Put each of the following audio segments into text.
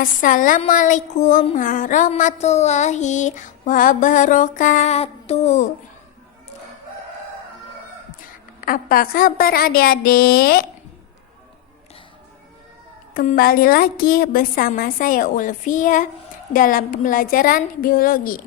Assalamualaikum warahmatullahi wabarakatuh. Apa kabar adik-adik? Kembali lagi bersama saya Ulfia dalam pembelajaran biologi.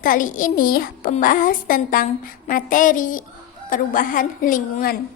Kali ini pembahas tentang materi perubahan lingkungan.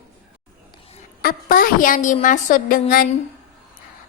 Apa yang dimaksud dengan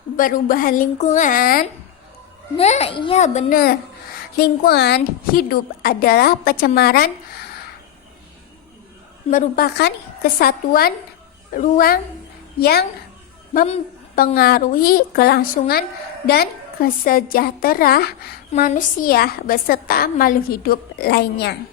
perubahan lingkungan? Nah, iya benar. Lingkungan hidup adalah pencemaran merupakan kesatuan ruang yang mempengaruhi kelangsungan dan kesejahteraan manusia beserta makhluk hidup lainnya.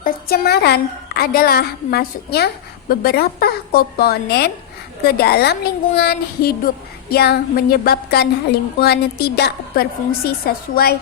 Pencemaran adalah masuknya beberapa komponen ke dalam lingkungan hidup yang menyebabkan lingkungan tidak berfungsi sesuai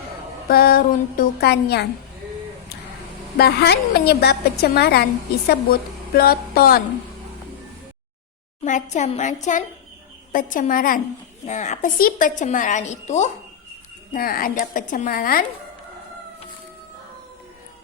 peruntukannya. Bahan penyebab pencemaran disebut plankton. Macam-macam pencemaran. Nah, apa sih pencemaran itu? Nah, ada pencemaran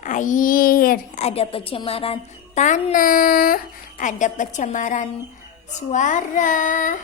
air, ada pencemaran tanah, ada pencemaran suara,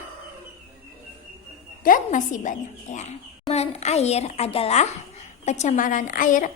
dan masih banyak ya. Pencemaran air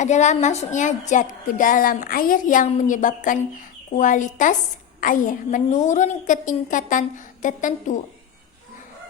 adalah masuknya zat ke dalam air yang menyebabkan kualitas air menurun ke tingkatan tertentu.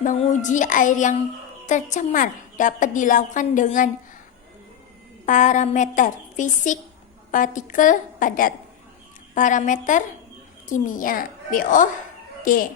Menguji air yang tercemar dapat dilakukan dengan parameter fisik partikel padat, parameter kimia BOD,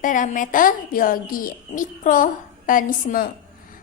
parameter biologi mikroorganisme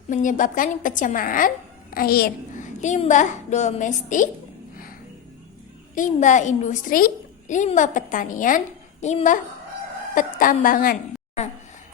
menyebabkan pencemaran air, limbah domestik, limbah industri, limbah pertanian, limbah pertambangan.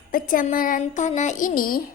Pencemaran tanah ini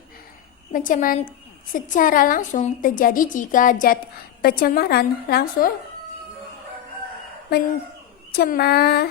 secara langsung terjadi jika zat pencemaran langsung mencemar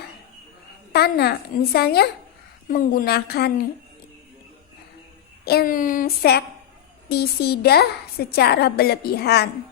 tanah, misalnya menggunakan insektisida secara berlebihan.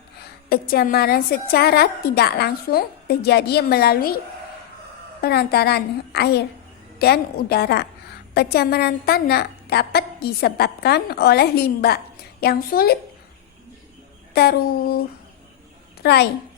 Pencemaran secara tidak langsung terjadi melalui perantaran air dan udara. Pencemaran tanah dapat disebabkan oleh limbah yang sulit terurai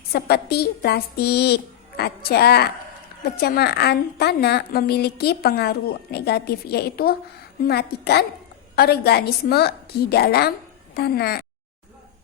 seperti plastik, kaca. Pencemaran tanah memiliki pengaruh negatif, yaitu mematikan organisme di dalam tanah.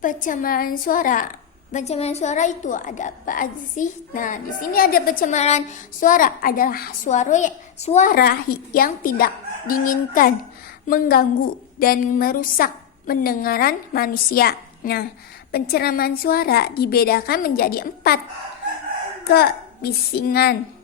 Pencemaran suara. Pencemaran suara itu ada apa aja sih? Nah, di sini ada pencemaran suara adalah suara yang tidak diinginkan, mengganggu dan merusak pendengaran manusia. Nah, pencemaran suara dibedakan menjadi 4. Kebisingan,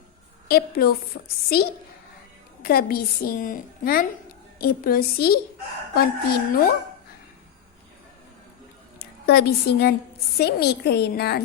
impulsi kontinu, kebisingan semiklina,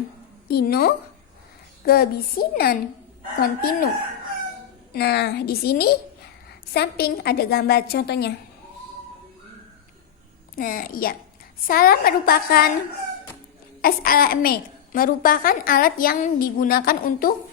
kebisingan kontinu. Nah, di sini samping ada gambar contohnya. Nah, iya. SLM merupakan alat yang digunakan untuk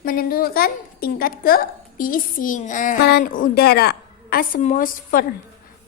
menentukan tingkat kebisingan. Pencemaran udara, atmosfer.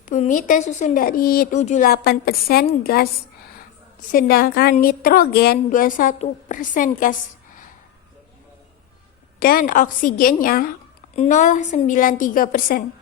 Bumi tersusun dari 78% gas, sedangkan nitrogen 21% gas, dan oksigennya 0,93%.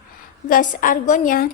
Gas argonnya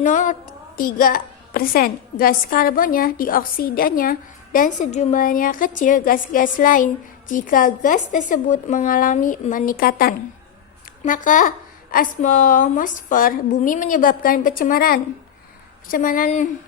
0,3%. Gas karbonnya, dioksidanya, dan sejumlahnya kecil gas-gas lain. Jika gas tersebut mengalami peningkatan, maka atmosfer bumi menyebabkan pencemaran. Pencemaran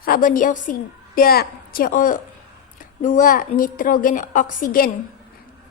karbon dioksida, CO2, nitrogen, oksigen.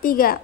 3.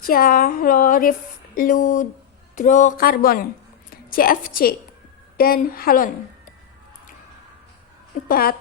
Chlorofluorokarbon, CFC, dan halon. 4.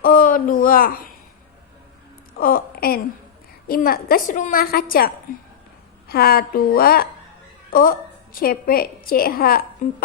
O2, ON. 5. Gas rumah kaca, H2O, CpCH4,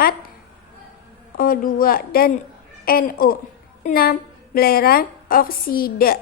O2 dan NO. 6. Belerang oksida.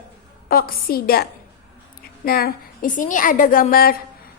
Nah, di sini ada gambar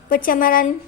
pencemaran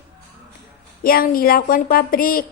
yang dilakukan pabrik.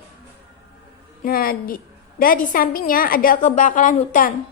Nah, di sampingnya ada kebakaran hutan.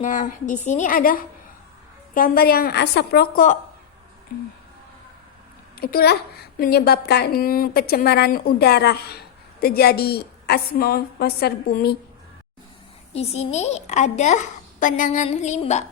Nah, di sini ada gambar yang asap rokok. Itulah menyebabkan pencemaran udara terjadi atmosfer bumi. Di sini ada penanganan limbah.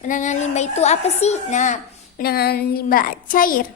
Penanganan limbah itu apa sih? Nah, penanganan limbah cair,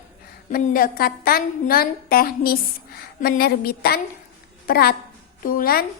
pendekatan non teknis, menerbitkan peraturan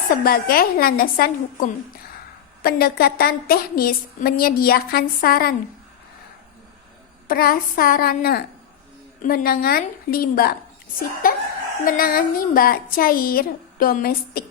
sebagai landasan hukum. Pendekatan teknis menyediakan saran, prasarana, menangan limbah. Sistem menangan limbah cair domestik.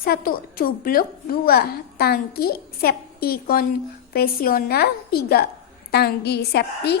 1. Cubluk. 2. Tangki septik konvensional. 3. Tangki septik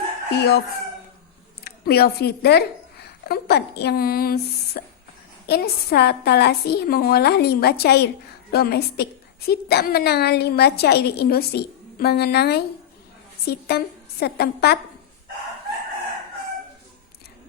biofilter. 4. Instalasi mengolah limbah cair domestik. Sistem menangan limbah cair industri mengenai sistem setempat.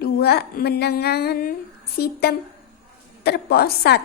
2. Menangan sistem terpusat.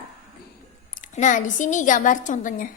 Nah, di sini gambar contohnya.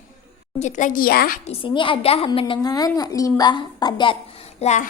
Lanjut lagi ya. Di sini ada menangan limbah padat. Lah,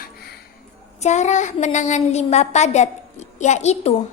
cara menangan limbah padat yaitu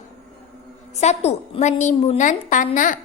1. Penimbunan tanah.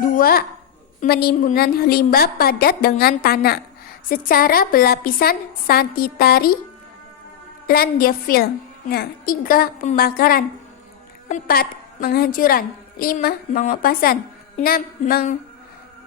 2. Penimbunan limbah padat dengan tanah secara berlapisan sanitari landfill. Nah, 3. Pembakaran. 4. Penghancuran. 5. Pengopasan. 6.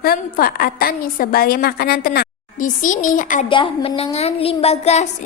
Pemanfaatannya sebagai makanan ternak. Di sini ada menangan limbah gas.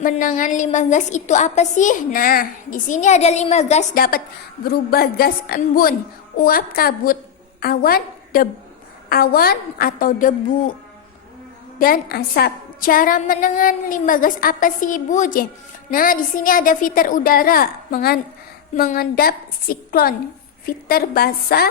Menangan limbah gas itu apa sih? Nah, di sini ada limbah gas dapat berubah gas embun, uap kabut, awan atau debu, dan asap. Cara menangan limbah gas apa sih, Bu? Nah, di sini ada filter udara, mengendap siklon, filter basah,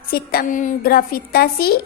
sistem gravitasi,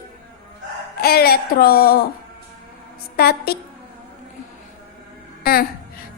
elektrostatik. Nah,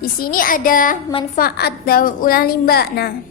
di sini ada manfaat daur ulang limbah. Nah,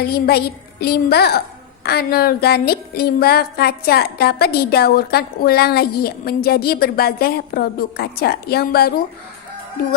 limbah anorganik, limbah kaca dapat didaurkan ulang lagi menjadi berbagai produk kaca yang baru. 2.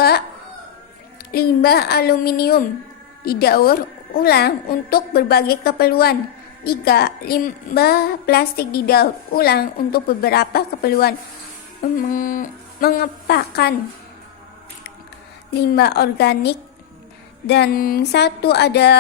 Limbah aluminium didaur ulang untuk berbagai keperluan. 3. Limbah plastik didaur ulang untuk beberapa keperluan. Mengepakkan limbah organik. Dan 1 ada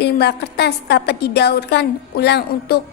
limbah kertas dapat didaurkan ulang untuk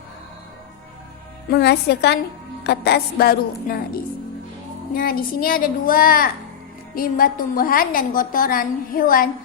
menghasilkan kertas baru. Nah, di sini ada 2. Limbah tumbuhan dan kotoran hewan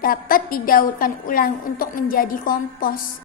dapat didaurkan ulang untuk menjadi kompos.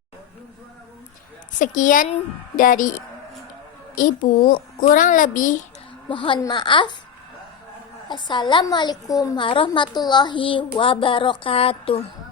Sekian dari Ibu, kurang lebih mohon maaf. Assalamualaikum warahmatullahi wabarakatuh.